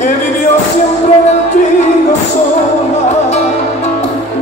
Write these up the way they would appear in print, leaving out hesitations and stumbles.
que vivió siempre en el trigo sola,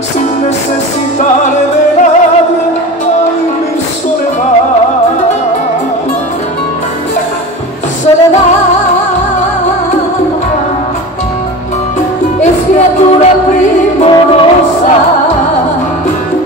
sin necesitar de nadie. Ay, mi soledad. Soledad es criatura primorosa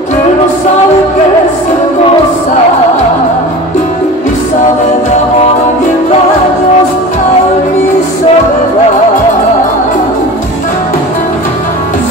que no sabe que es hermosa y sabe de amor mil años. Ay, mi soledad.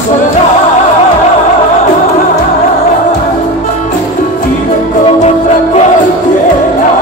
Soledad vive como otra cualquiera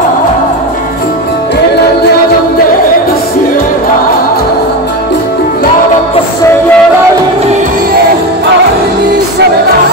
en la aldea donde naciera. La vaca se llora y ríe. Ay, mi soledad.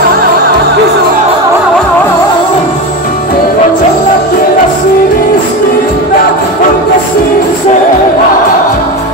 Pero yo la quiero así distinta, porque sincera,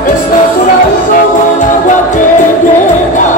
es natural como el agua que llega,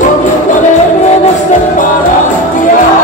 corriendo alegre desde el manantial.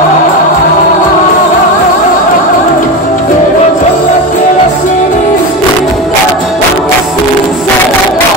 Pero yo la quiero así distinta, porque sincera,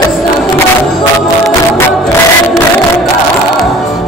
es natural como el agua que llega,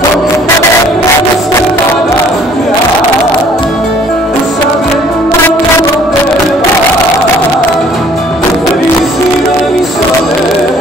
corriendo alegre desde el manantial, no sabiendo a dónde va, mi felicidad y mi soledad.